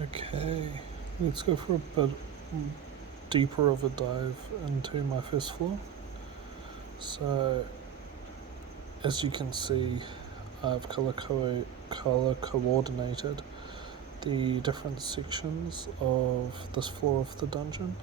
Okay, let's go for a bit deeper of a dive into my first floor. So, as you can see, I've color coordinated the different sections of this floor of the dungeon.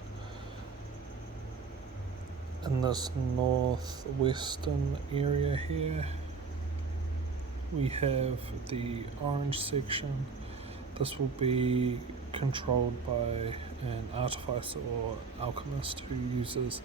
In this northwestern area here, we have the orange section. This will be controlled by an artificer or alchemist who uses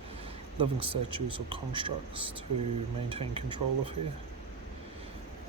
living statues or constructs to maintain control of here.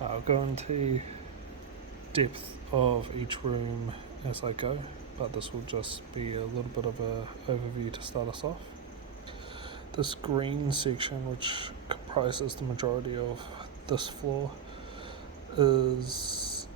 I'll go into depth of each room as I go, but this will just be a little bit of an overview to start us off. This green section, which comprises the majority of this floor, is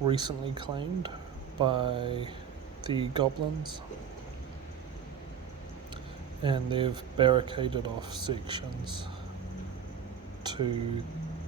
recently claimed by the goblins, and they've barricaded off sections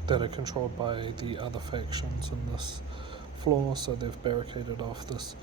that are controlled by the other factions in this floor. So they've barricaded off this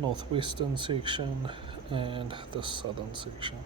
northwestern section and this southern section.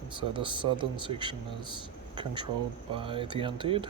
And so this southern section is controlled by the undead.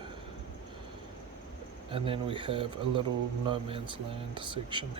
And then we have a little no man's land section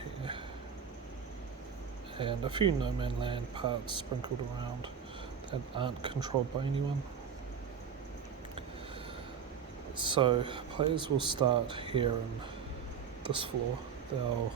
here. And a few no man's land parts sprinkled around that aren't controlled by anyone. So players will start here in this floor. They'll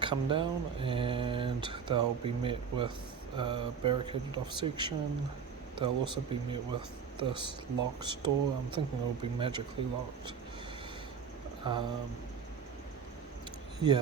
come down and they'll be met with a barricaded off section. They'll also be met with this locked door. I'm thinking it will be magically locked.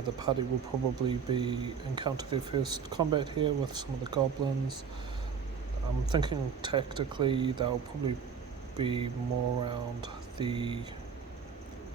The party will probably encounter their first combat here with some of the goblins. I'm thinking tactically they'll probably be more around the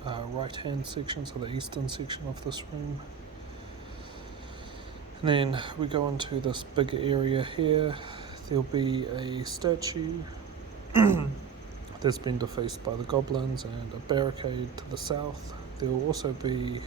right hand section, so the eastern section of this room. And then we go into this bigger area here. There'll be a statue that's been defaced by the goblins and a barricade to the south. There will also be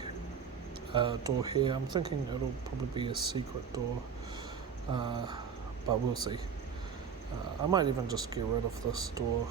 a door here. I'm thinking it'll probably be a secret door, but we'll see. I might even just get rid of this door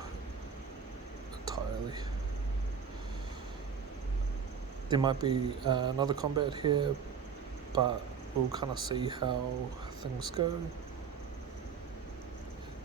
entirely. There might be another combat here, but we'll kind of see how things go.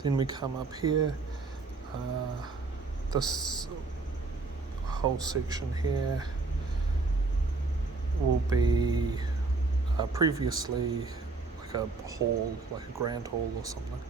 Then we come up here. This whole section here will be previously like a hall, like a grand hall or something,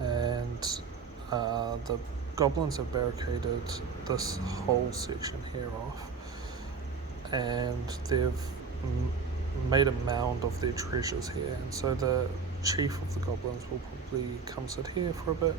and the goblins have barricaded this whole section here off, and they've made a mound of their treasures here, and so the chief of the goblins will probably come sit here for a bit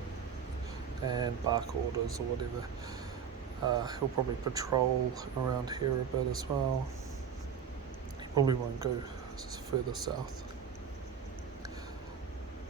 and bark orders or whatever. He'll probably patrol around here a bit as well. He probably won't go further south.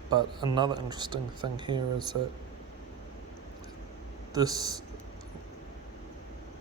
But another interesting thing here is that this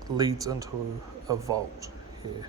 leads into a vault here,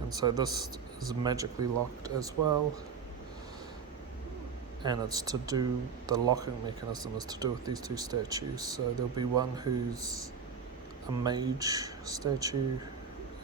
and so this is magically locked as well, and it's to do, the locking mechanism is to do with these two statues. So there'll be one who's a mage statue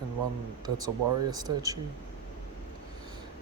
and one that's a warrior statue,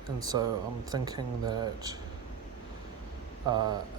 and so I'm thinking that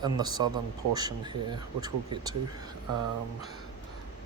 in the southern portion here, which we'll get to,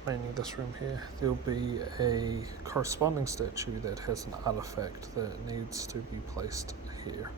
mainly this room here, there'll be a corresponding statue that has an artifact that needs to be placed here.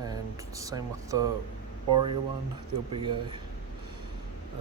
And same with the warrior one, there'll be a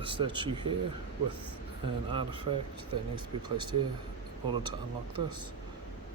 statue here with an artifact that needs to be placed here in order to unlock this.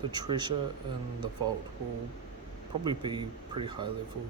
The treasure in the vault will probably be pretty high level.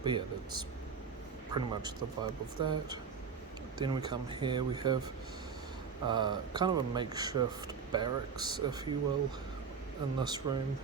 But yeah, that's pretty much the vibe of that. Then we come here, we have kind of a makeshift barracks, if you will, in this room,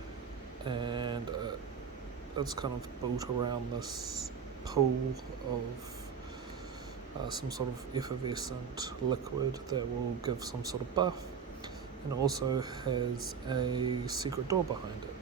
and it's kind of built around this pool of some sort of effervescent liquid that will give some sort of buff, and also has a secret door behind it.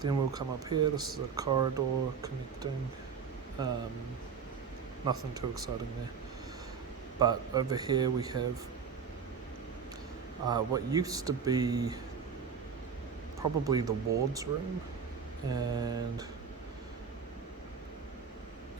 Then we'll come up here. This is a corridor connecting. Nothing too exciting there. But over here we have what used to be probably the ward's room, and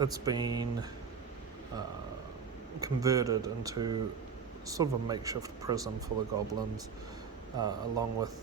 it's been converted into sort of a makeshift prison for the goblins, along with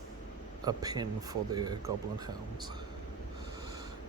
a pen for their goblin hounds.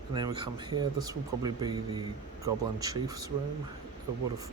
And then we come here. This will probably be the goblin chief's room. It would have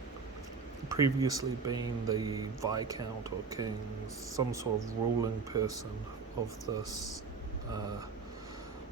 previously been the viscount or king, some sort of ruling person of this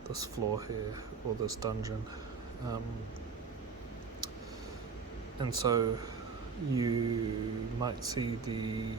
this floor here, or this dungeon. And so you might see the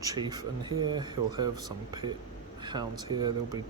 chief in here. He'll have some pet hounds here. There'll be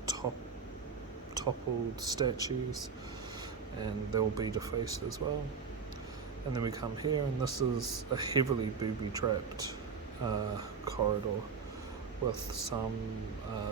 toppled statues, and they'll be defaced as well. And then we come here, and this is a heavily booby-trapped corridor with some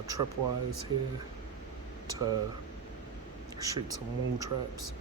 tripwires here to shoot some wall traps,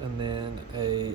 and then a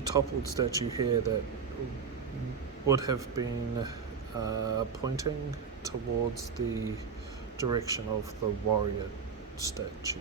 toppled statue here that would have been pointing towards the direction of the warrior statue,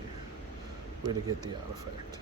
where to get the artifact.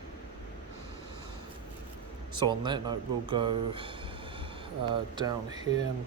So on that note, we'll go down here and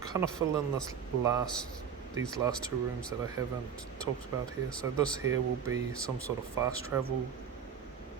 kind of fill in these last two rooms that I haven't talked about here. So this here will be some sort of fast travel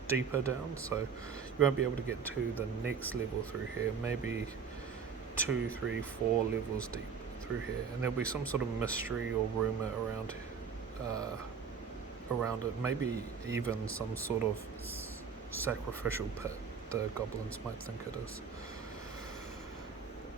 deeper down, so you won't be able to get to the next level through here, maybe 2, 3, 4 levels deep through here, and there'll be some sort of mystery or rumor around it, maybe even some sort of sacrificial pit the goblins might think it is.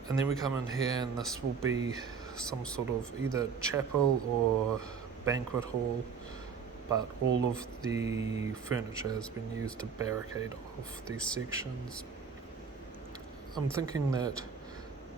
And then we come in here, and this will be some sort of either chapel or banquet hall, but all of the furniture has been used to barricade off these sections. I'm thinking that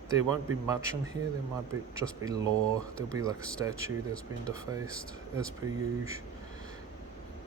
there won't be much in here. There might just be lore. There'll be like a statue that's been defaced as per usual,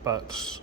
but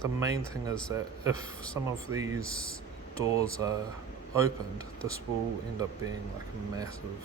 the main thing is that if some of these doors are opened, this will end up being like a massive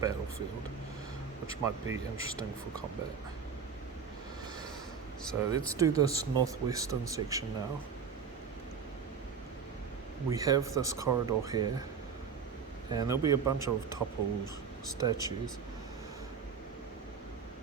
battlefield, which might be interesting for combat. So let's do this northwestern section now. We have this corridor here, and there'll be a bunch of toppled statues,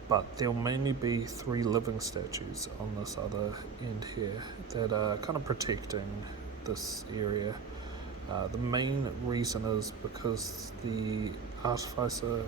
but there'll mainly be 3 living statues on this other end here that are kind of protecting this area. The main reason is because the Artificer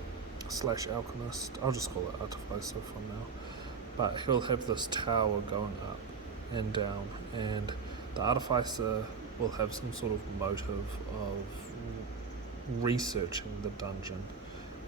/ alchemist, I'll just call it Artificer for now, but he'll have this tower going up and down, and the Artificer will have some sort of motive of researching the dungeon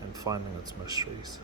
and finding its mysteries.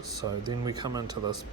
So then we come into this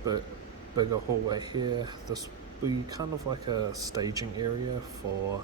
bigger hallway here. This will be kind of like a staging area for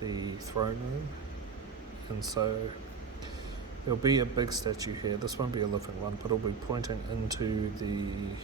the throne room, and so there'll be a big statue here. This won't be a living one, but it'll be pointing into the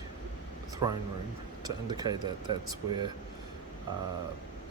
throne room to indicate that that's where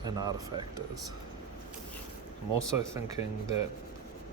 an artifact is. I'm also thinking that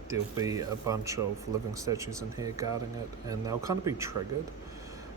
there'll be a bunch of living statues in here guarding it, and they'll kind of be triggered,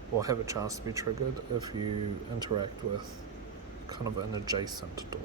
or have a chance to be triggered, if you interact with kind of an adjacent door.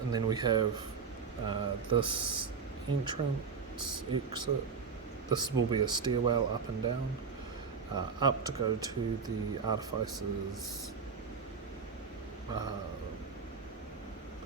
And then we have this exit. This will be a stairwell up and down, up to go to the Artificer's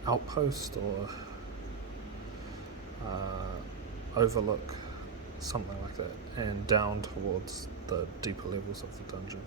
outpost or overlook, something like that, and down towards the deeper levels of the dungeon.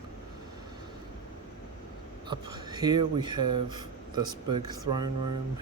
Up here we have this big throne room.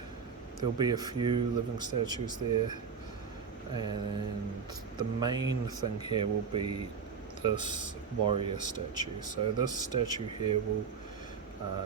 There'll be a few living statues there, and the main thing here will be this warrior statue. So this statue here will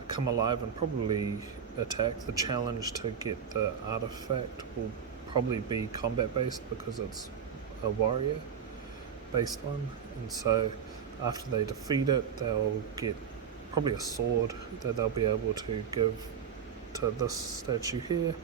come alive and probably attack. The challenge to get the artifact will probably be combat based because it's a warrior based one, and so after they defeat it, they'll get probably a sword that they'll be able to give to this statue here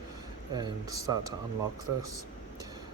and start to unlock this.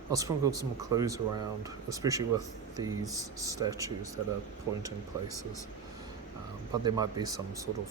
I'll sprinkle some clues around, especially with these statues that are pointing places, but there might be some sort of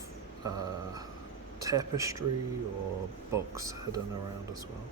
tapestry or books hidden around as well.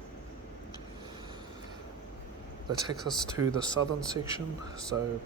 That takes us to the southern section. So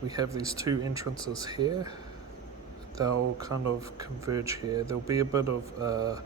we have these two entrances here. They'll kind of converge here. There'll be a bit of a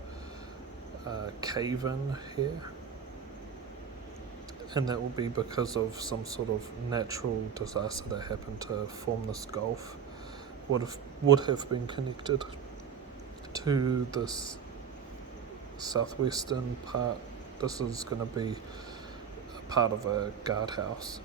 cave in here, and that will be because of some sort of natural disaster that happened to form this gulf. Would have been connected to this southwestern part. This is going to be a part of a guardhouse,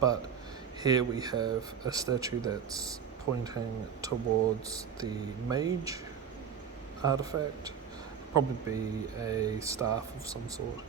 but here we have a statue that's pointing towards the mage artifact, probably be a staff of some sort.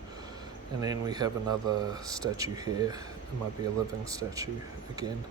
And then we have another statue here. It might be a living statue again.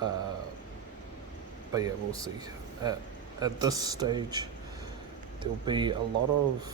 But yeah, we'll see. At this stage, there'll be a lot of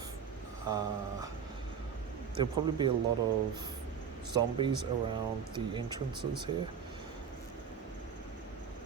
there'll probably be a lot of zombies around the entrances here,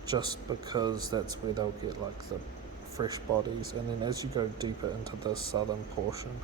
just because that's where they'll get like the fresh bodies. And then as you go deeper into the southern portion,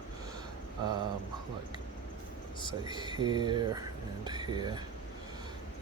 like say here and here,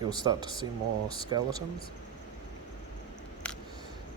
you'll start to see more skeletons.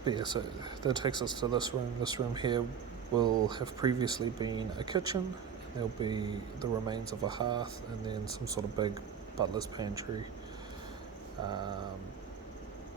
But yeah, so that takes us to this room. This room here will have previously been a kitchen. There'll be the remains of a hearth and then some sort of big butler's pantry.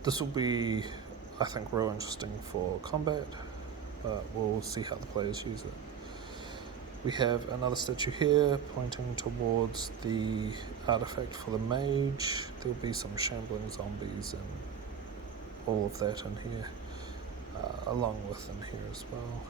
This will be, I think, real interesting for combat, but we'll see how the players use it. We have another statue here pointing towards the artifact for the mage. There'll be some shambling zombies and all of that in here, along with in here as well.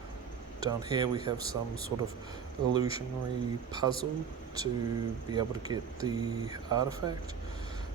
Down here we have some sort of illusionary puzzle to be able to get the artifact.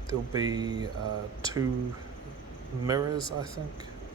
There'll be two mirrors, I think,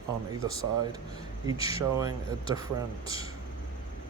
on either side, each showing a different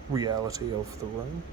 reality of the room,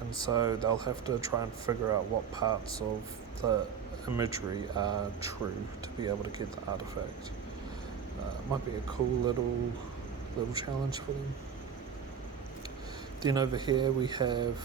and so they'll have to try and figure out what parts of the imagery are true to be able to get the artifact. Might be a cool little challenge for them. Then over here we have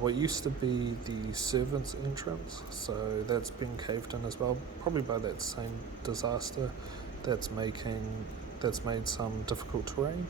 what used to be the servants' entrance, so that's been caved in as well, probably by that same disaster that's made some difficult terrain.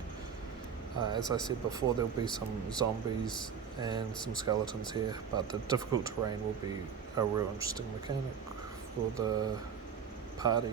As I said before, there'll be some zombies and some skeletons here, but the difficult terrain will be a real interesting mechanic for the party,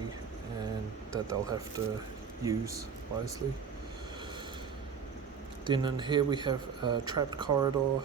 and that they'll have to use wisely. Then in here we have a trapped corridor.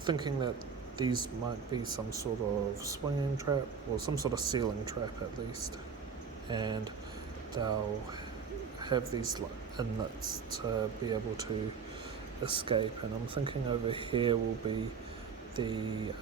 Thinking that these might be some sort of swinging trap or some sort of ceiling trap at least, and they'll have these inlets to be able to escape. And I'm thinking over here will be the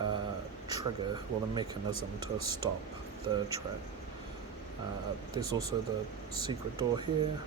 trigger or the mechanism to stop the trap. There's also the secret door here,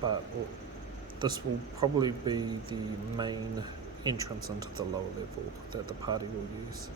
but this will probably be the main entrance into the lower level that the party will use.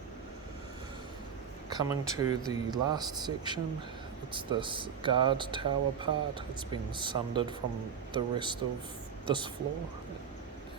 Coming to the last section, it's this guard tower part. It's been sundered from the rest of this floor,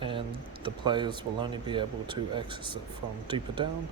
and the players will only be able to access it from deeper down.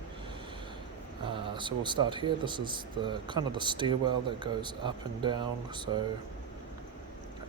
So we'll start here. This is the kind of the stairwell that goes up and down. So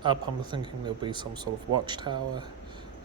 up, I'm thinking there'll be some sort of watchtower,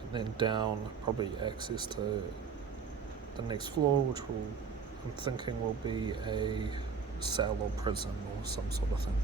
and then down probably access to the next floor, which I'm thinking will be a cell or prison or some sort of thing.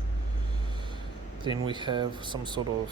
Then we have some sort of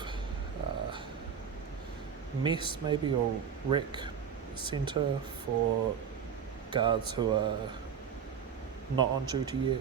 mess maybe, or rec centre for guards who are not on duty yet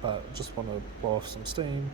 but just want to blow off some steam.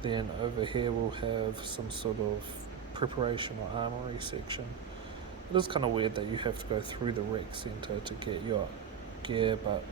Then over here we'll have some sort of preparation or armory section. It is kind of weird that you have to go through the rec center to get your gear, but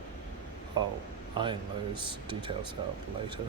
I'll iron those details out later.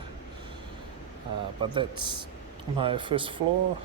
But that's my first floor,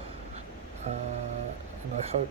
and I hope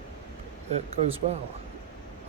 it goes well.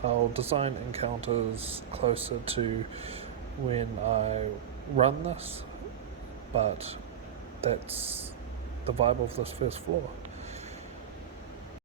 I'll design encounters closer to when I run this, but that's the vibe of this first floor.